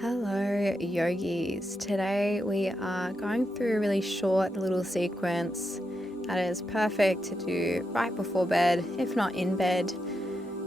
Hello, yogis. Today we are going through a really short little sequence that is perfect to do right before bed, if not in bed,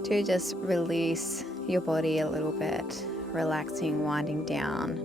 to just release your body a little bit, relaxing, winding down.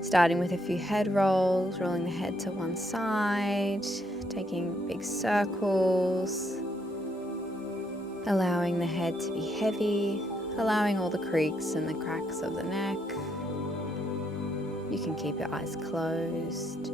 Starting with a few head rolls, rolling the head to one side, taking big circles, allowing the head to be heavy, allowing all the creaks and the cracks of the neck. You can keep your eyes closed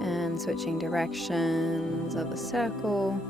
and switching directions of a circle.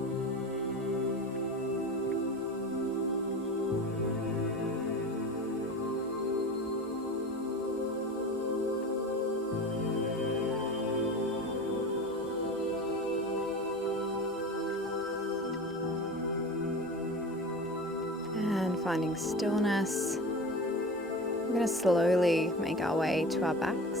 And finding stillness. We're going to slowly make our way to our backs.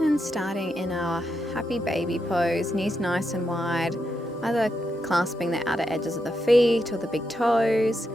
And starting in our happy baby pose, knees nice and wide, either clasping the outer edges of the feet or the big toes,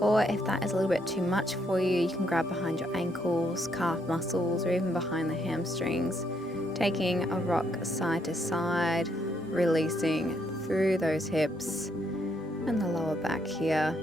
or if that is a little bit too much for you, you can grab behind your ankles, calf muscles, or even behind the hamstrings, taking a rock side to side, releasing through those hips and the lower back here.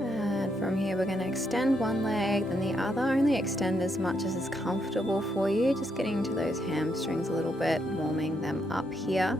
And from here we're going to extend one leg, then the other. Only extend as much as is comfortable for you, just getting into those hamstrings a little bit, warming them up here.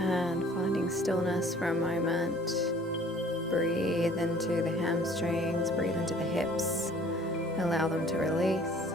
And finding stillness for a moment. Breathe into the hamstrings, breathe into the hips. Allow them to release.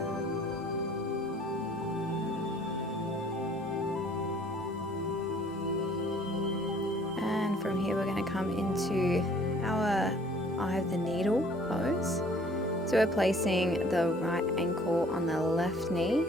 And from here we're going to come into our eye of the needle pose. So we're placing the right ankle on the left knee,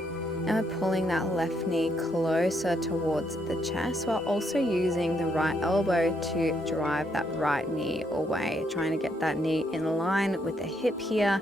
and we're pulling that left knee closer towards the chest while also using the right elbow to drive that right knee away, trying to get that knee in line with the hip here.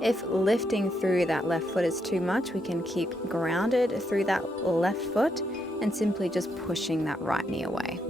If lifting through that left foot is too much, we can keep grounded through that left foot and simply just pushing that right knee away.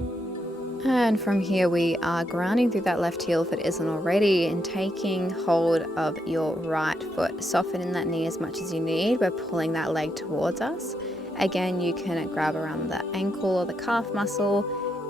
And from here we are grounding through that left heel if it isn't already, and taking hold of your right foot, softening that knee as much as you need. We're pulling that leg towards us. Again, you can grab around the ankle or the calf muscle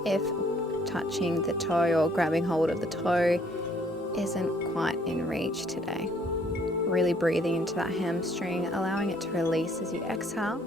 if touching the toe or grabbing hold of the toe isn't quite in reach today. Really breathing into that hamstring, allowing it to release as you exhale.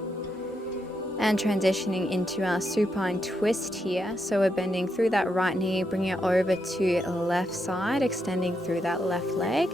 And transitioning into our supine twist here. So we're bending through that right knee, bringing it over to left side, extending through that left leg,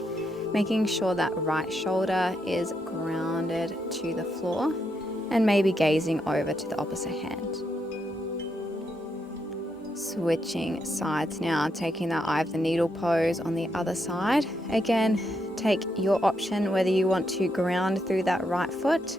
making sure that right shoulder is grounded to the floor, and maybe gazing over to the opposite hand. Switching sides now, taking that eye of the needle pose on the other side. Again, take your option whether you want to ground through that right foot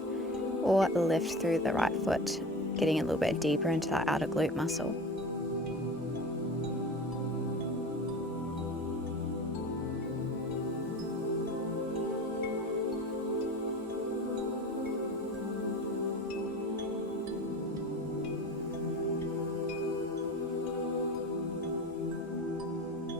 or lift through the right foot, getting a little bit deeper into that outer glute muscle.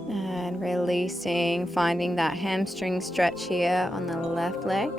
And releasing, finding that hamstring stretch here on the left leg.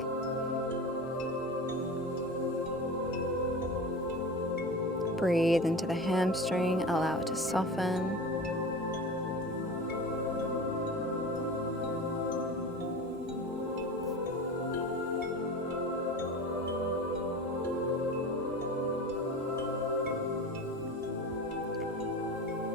Breathe into the hamstring, allow it to soften.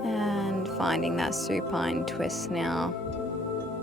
And finding that supine twist now,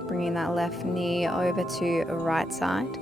bringing that left knee over to right side.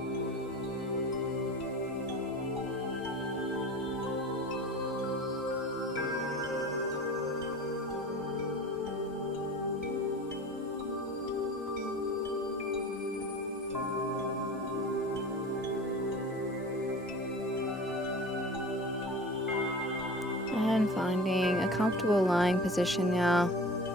And finding a comfortable lying position now,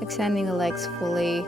extending the legs fully,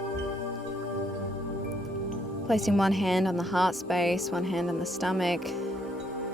placing one hand on the heart space, one hand on the stomach,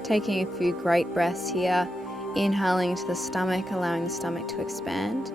taking a few great breaths here, inhaling into the stomach, allowing the stomach to expand,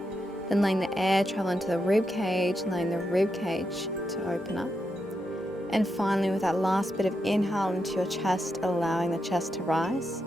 then letting the air travel into the rib cage, letting the rib cage to open up. And finally, with that last bit of inhale into your chest, allowing the chest to rise.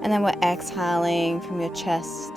And then we're exhaling from your chest,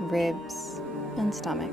ribs, and stomach.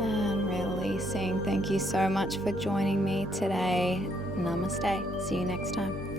And releasing. Thank you so much for joining me today. Namaste. See you next time.